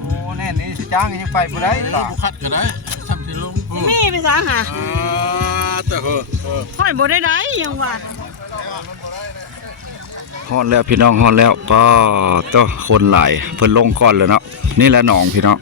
โอ้แน่นี่สิจ้างยังไปบ่ได้ป่ะ ขัดก็ได้ทำที่ลง มีไปซะหา แต่ค่อยบ่ได้ได้ยังว่า ฮอดแล้วพี่น้องฮอดแล้วก็ต้อคนหลายเพิ่นลงก่อนเลยเนาะนี่แหละหนองพี่น้อง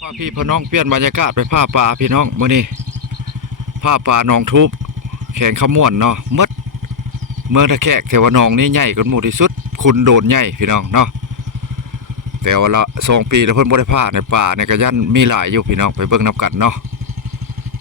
พาพี่พ่อน้องเปลี่ยนบรรยากาศไปผ้าป่าพี่น้องมื้อนี้ผ้าป่าหนองทุบแข่งขมวนเนาะมดเมืองตะแคกแต่ว่าหนองนี้ใหญ่กว่าหมู่ที่สุดคุณโดนใหญ่พี่น้องเนาะแต่ว่าละ2 ปีแล้วเพิ่นบ่ได้ผ้าในป่าในกระยันมีหลายอยู่พี่น้องไปเบิ่งนำกันเนาะ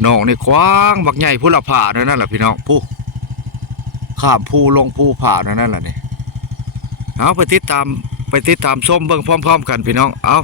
หนองนี่กว้างบักใหญ่ผู้ละผ้านั่นแหละพี่น้องผู้ข้ามภูลงภูผานั่นแหละนี่เอาไปติดตามชมเบิ่งพร้อมๆกันพี่น้องเอา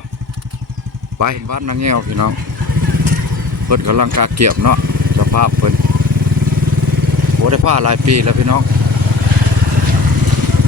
ไปบ้านนางแง้วพี่น้องเพิ่นกำลังกาเก็บเนาะสภาพเพิ่นโหได้ผ้าหลายปีแล้วพี่น้อง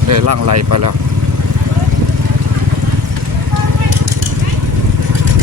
ได้ล่างไหลไปแล้ว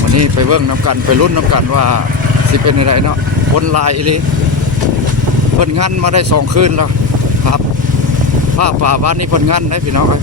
วันนี้ไปเบิ่งน้ำกันไปลุ้นน้ำกันว่าสิเป็นอะไรเนาะคนลายอีหลีเพิ่นงันมาได้2 คืนแล้วครับผ้าป่าบ้านนี้เพิ่นงันได้พี่น้องครับ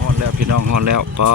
ฮอดแล้วพี่น้องฮอดแล้วก็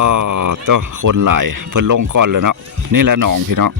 ต้อคนหลายเพิ่นลงก่อนเลยเนาะนี่แหละหนองพี่น้อง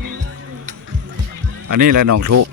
อันนี้แหละหนองทุบ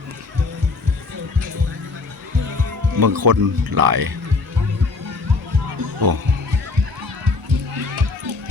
เมืองคนหลายโอ้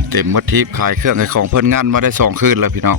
เต็มมัดทิพย์ขายเครื่องขายของเพิ่นงานมาได้2 คืนแล้วพี่น้อง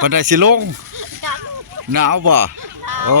ปันไดสิลงหนาวบ่โอ้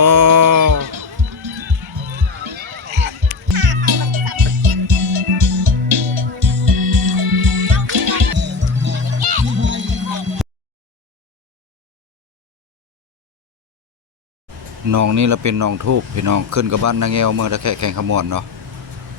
น้องนี่เราเป็นน้องทูบพี่น้องขึ้นกับบ้านนางแงวเมืองตะแคกแข่งขมวนเนาะ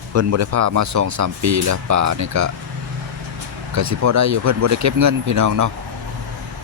เพิ่นบ่ได้พามา 2-3 ปีแล้วป่านี่ก็สิพอได้อยู่เพิ่นบ่ได้เก็บเงินพี่น้องเนาะ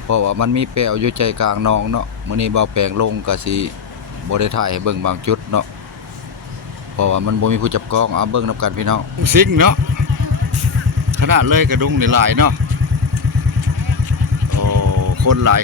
เพราะว่ามันมีแปลวอยู่ใจกลางหนองเนาะมื้อนี้บ่าวแปลงลงก็สิบ่ได้ถ่ายให้เบิ่งบางจุดเนาะเพราะว่ามันบ่มีผู้จับกล้องเอาเบิ่งนํกันพี่น้องสิงเนาะขนาดเลยกระดุงนี่หลายเนาะโอ้คนหลาย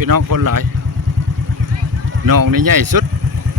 พี่น้องคนหลายหนองนี่ใหญ่สุด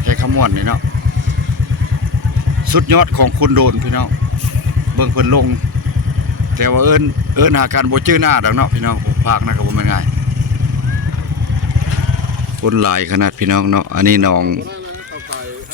แค่ขมวนนี่เนาะสุดยอดของคุณโดนพี่น้องเบิ่งเพิ่นลงแต่ว่าเอิ้นหาการบ่ชื่อหน้าดอกเนาะพี่น้องภาคนะก็บ่แม่นง่ายคนหลายขนาดพี่น้องเนาะอันนี้หนอง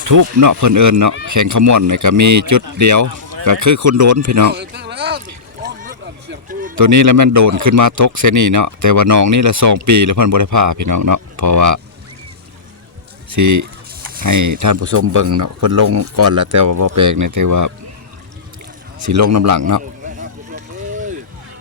ทุบเนาะเพิ่นเอิ้นเนาะแข่งขมวนนี่ก็มีจุดเดียวก็คือคุณโดนพี่น้องตัวนี้แล้วมันโดนขึ้นมาตกเส้นนี้เนาะแต่ว่าหนองนี่ละ2 ปีแล้วเพิ่นบ่ได้พาพี่น้องเนาะเพราะว่าสิให้ท่านผู้ชมเบิ่งเนาะเพิ่นลงก่อนแล้วแต่ว่าบ่แปลกเนี่ยถือว่าสิลงน้ำหลังเนาะ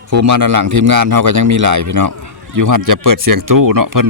ผู้มาด้านหลังทีมงานเฮาก็ยังมีหลายพี่น้องอยู่หั่นจะเปิดเสียงตู้เนาะเพิ่น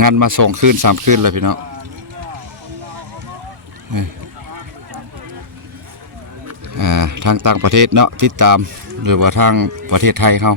งานมา2 คืน 3 คืนแล้วพี่น้องทางต่างประเทศเนาะติดตามหรือว่าทางประเทศไทยเฮา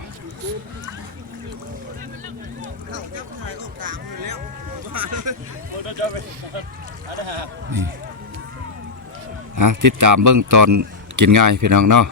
ติดตามเบื้องตอนกินง่ายพี่น้องเนาะ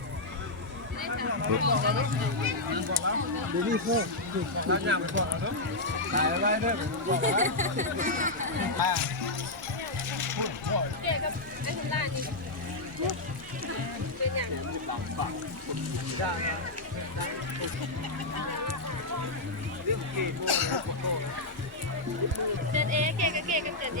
เดินเอเก๋กับเก๋กับเดินเอ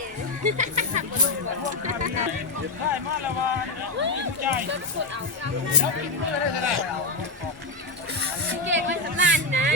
ได้มาแล้วว่าใจเก๋ไว้สำนานนะ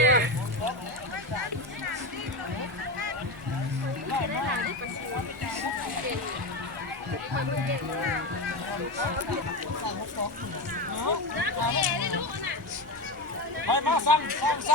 ไปมาสั่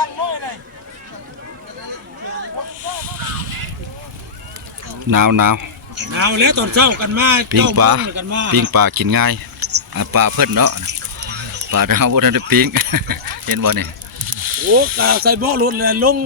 งโม่เลย หนาวแล้วตอนเช้ากันมา ปิ้งปลากินง่ายปลาเพิ่นเนาะปลาเฮาบ่ทันได้ปิ้ง เห็นบ่นี่ โอ้กาใส่บ่อรถเลยลง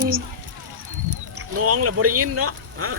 น้องแล้วบ่ได้ยินเนาะ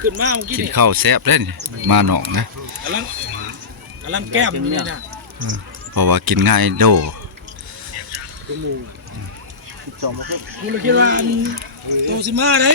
ขึ้นมาเมื่อกี้ กิน นี่ ข้าวแซ่บเด้นี่มาหนองนะ กำลังแก้มนี่นะ เพราะว่ากินง่ายโด กูเลยคิดว่าโตสิมาได้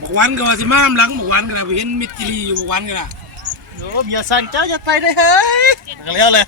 บอกวันก็ว่าสิมาหลังบอกวันก็ได้เห็นมิตรจิรีอยู่บอกวันก็ได้ โอ้เมียสั่งเจ้าจะไปได้เฮ้ยกันแล้วเลย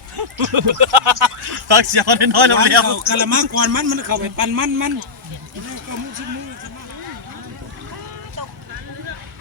ฟังเสียงมันน้อยๆแล้ว กะละมาก่อนมันเข้าไปปั่นมันก็มุกซิมือ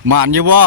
หมานอยู่บ่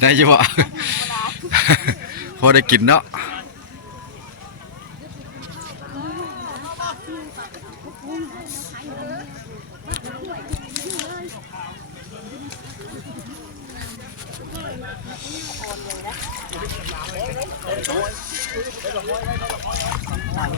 ได้อยู่บ่ พอได้กินเนาะ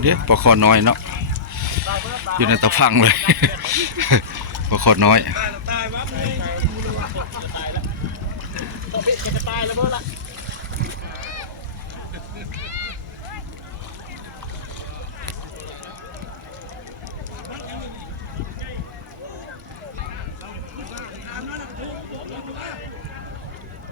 เดี๋ยวปลาคอน้อยเนาะอยู่ในตะพังเลย ปลาคอน้อย ตายวับเลย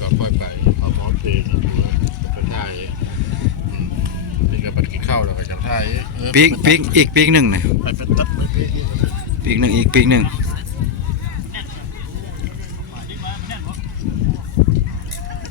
ก็ค่อยไปเอาหมอเพลงไปถ่ายนี่ก็ไปกินข้าวแล้วก็จะถ่าย ปีกอีกปีกหนึ่งเนี่ย ไปเป็นตัดไปเพลง ปีกหนึ่งอีกปีกหนึ่ง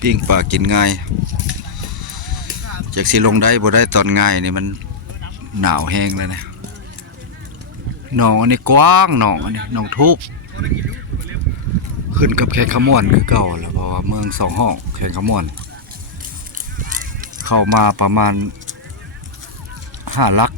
ปิ้งปลากินง่ายจากสิลงได้บ่ได้ตอนง่ายนี่มันหนาวแห้งแล้วเนี่ยหนองอันนี้กว้างหนองอันนี้หนองทุบขึ้นกับแขกขมวนคือเก่าแล้วเพราะว่าเมืองสองห้องแขกขมวนเข้ามาประมาณ5 ลัก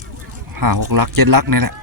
5-6 ลัก7 ลักนี่แหละ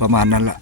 ประมาณนั้นแหละ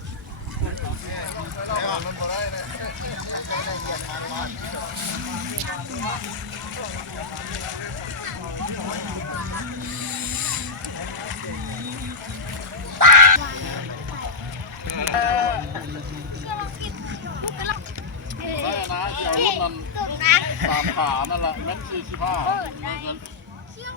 ตามขานั่นแหละแม่น45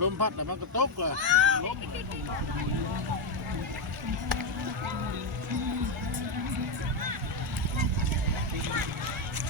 ลมพัดแต่มันก็ตกเลย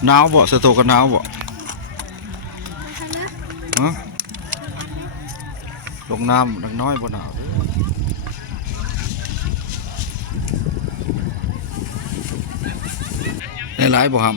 หนาวบ่สะโตกันหนาวบ่ฮะลงน้ำนักน้อยบ่หนาวได้หลายบ่หำ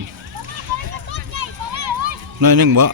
น้อยหนึงบ่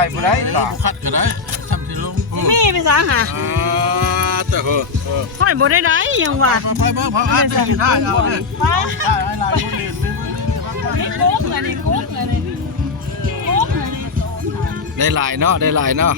ไปบ่ได้ป่ะ ขัดก็ได้ทำที่ลง มีไปสาหา แต่เหอะ ค่อยบ่ได้ได้ยังว่า ไปเบิ่งพออ่านได้กินได้เอาเลย ไป ได้หลายคนเรียน โค้งเลยนี่โค้งเลยนี่โค้งเลยนี่ ได้หลายเนาะได้หลายเนาะ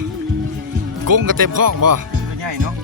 กุ้งก็เต็มข้องบ่ ใหญ่เนาะ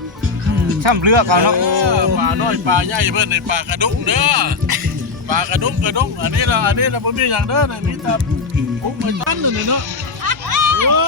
ช่ำเลือกเอาเนาะ ปลาน้อยปลาใหญ่เพิ่นในปลากระดุกเด้อปลากระดุกอันนี้เราบ่มีอย่างเด้อนี่มีแต่ปุ๊บมาตั้นนี่เนาะโอ้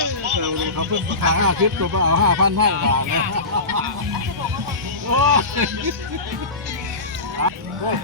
ยเขาเพิ่นขาย50ตัวเอา 5,000 บาทนะโอ้ย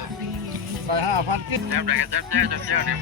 ไป 5,000 กินแซ่บได้ก็แซ่บเนี่ย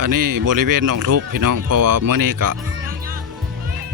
อันนี้บริเวณหนองทุบพี่น้องเพราะว่าเมื่อนี้ก็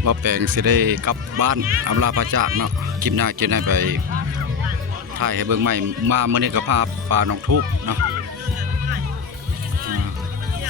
บ่แปลงสิได้กลับบ้านอำลาพระจากเนาะคลิปหน้ากินให้ไปถ่ายให้เบิ่งใหม่มาเมื่อนี้ก็พาปลาหนองทุบเนาะ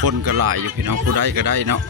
คนก็หลายอยู่พี่น้องผู้ใดก็ได้เนาะ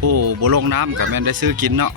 ผู้บ่ลงน้ำก็แม่นได้ซื้อกินเนาะ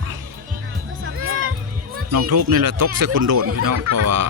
น้องทูบนี่แหละตกใส่คุณโดนพี่น้องเพราะว่า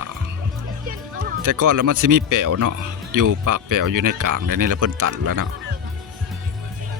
แต่ก่อนแล้วมันสิมีแป๋วเนาะอยู่ปากแป๋วอยู่ในกลางแต่นี่แล้วเพิ่นตัดแล้วเนาะ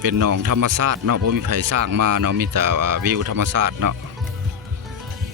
เป็นหนองธรรมชาติเนาะบ่มีไผสร้างมาเนาะมีแต่วิวธรรมชาติเนาะ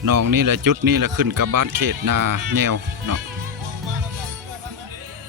หนองนี่แหละจุดนี้แหละขึ้นกับบ้านเขตนาแงวเนาะ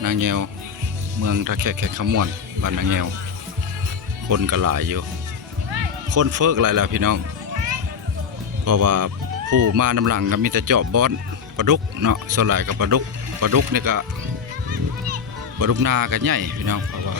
นาแงวเมืองตะแคกแขกขมวนบ้านนาแงวคนก็หลายอยู่คนเฟิกหลายแล้วพี่น้องเพราะว่าผู้มานำหลังก็มีแต่เจาะบอนปลาดุกเนาะส่วนหลายกับปลาดุกนี่ก็ปลาดุกนาก็ใหญ่พี่น้องเพราะว่า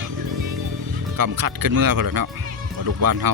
กำคัดขึ้นเมื่อพอแล้วเนาะปลาดุกบ้านเฮา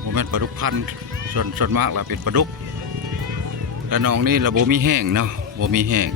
โมเมนต์ปลาดุกพันธุ์ส่วนมากแล้วเป็นปลาดุกและน้องนี่ระบบมีแห้งเนาะบ่มีแห้ง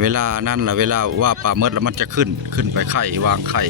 เวลานั่นแหละเวลาว่าปลาเมดแล้วมันจะขึ้นไปไข่วางไข่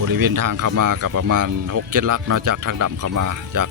บริเวณทางเข้ามากับประมาณ6-7 ลักเนาะจากทางดำเข้ามาจาก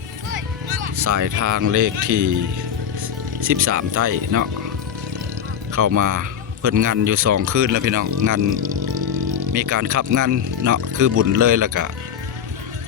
สายทางเลขที่13ใต้เนาะเข้ามาเพิ่นงานอยู่2 คืนแล้วพี่น้องงานมีการขับงานเนาะคือบุญเลยแล้วก็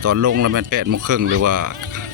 ตอนลงแล้วแม่น8:30หรือว่า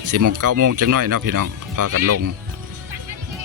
9:00จังน้อยเนาะพี่น้องพากันลง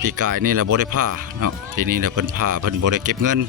ปีกายนี่แหละบ่ได้ผ้าเนาะทีนี้แหละเพิ่นผ้าเพิ่นบ่ได้เก็บเงิน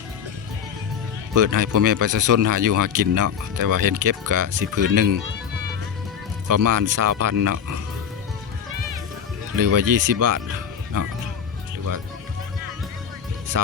เปิดให้พ่อแม่ประชาชนหาอยู่หากินเนาะแต่ว่าเห็นเก็บก็สิผืนหนึ่งประมาณ20,000เนาะหรือว่า20 บาทเนาะหรือว่า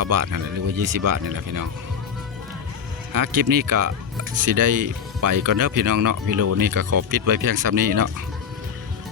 20 บาทนั่นแหละหรือว่า20 บาทนี่แหละพี่น้องหาคลิปนี้ก็สิได้ไปก่อนเด้อพี่น้องเนาะวิดีโอนี้ก็ขอปิดไว้เพียงซ้ำนี้เนาะ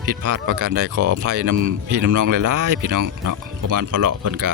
ผิดพลาดประการใดขออภัยนำพี่น้องหลายๆพี่น้องเนาะประมาณพอเลาะเพิ่นก็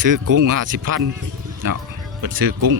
ซื้อกุ้ง50,000เนาะเพิ่นซื้อกุ้ง